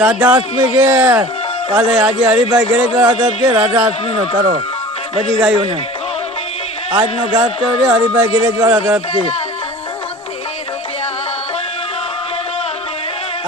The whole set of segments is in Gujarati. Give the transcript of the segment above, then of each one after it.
રાધાષ્ટમી છે કાલે, આજે હરિભાઈ ગેરેજ વાળા તરફ છે રાધાષ્ટમી નો તરો બધી ગાયોને. આજનો ઘાસ ચરો છે હરિભાઈ ગેરેજ વાળા તરફથી.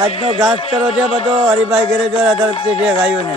આજનો ઘાસ ચરો છે બધો હરિભાઈ ગેરેજ વાળા તરફથી છે ગાયોને.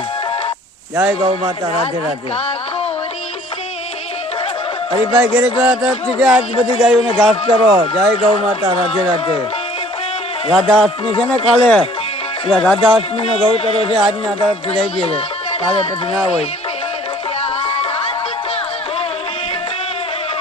જય ગૌ માતા, રાધે રાધે. હરિભાઈ ગેરેજ વાળા તરફથી છે આજ બધી ગાયોને ઘાસ ચરો. જય ગૌ માતા, રાધે રાધે. રાધાષ્ટમી છે ને કાલે, એટલે રાધાષ્ટમી નો ગૌચરો છે આજના તરફથી લઈ ગયેલો. કાલે પછી ના હોય.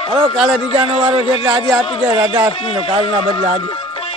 હવે કાલે બીજાનો વારો છે એટલે આજે આપી જાય રાધાષ્ટમી નો. કાલના બદલે આજે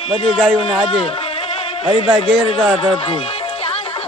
બધી ગાયોને આજે હરિભાઈ ગેરેજ વાળા તરફથી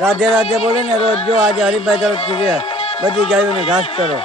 રાધે રાધે બોલે ને રોજ. જો આજે હરિભાઈ તરફથી છે બધી ગાયોને ઘાસ ચરો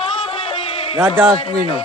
રાધાષ્ટમી નો.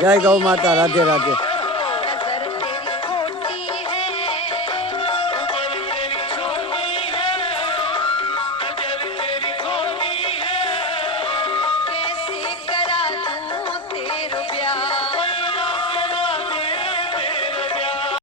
જય ગૌ માતા, રાધે રાધે.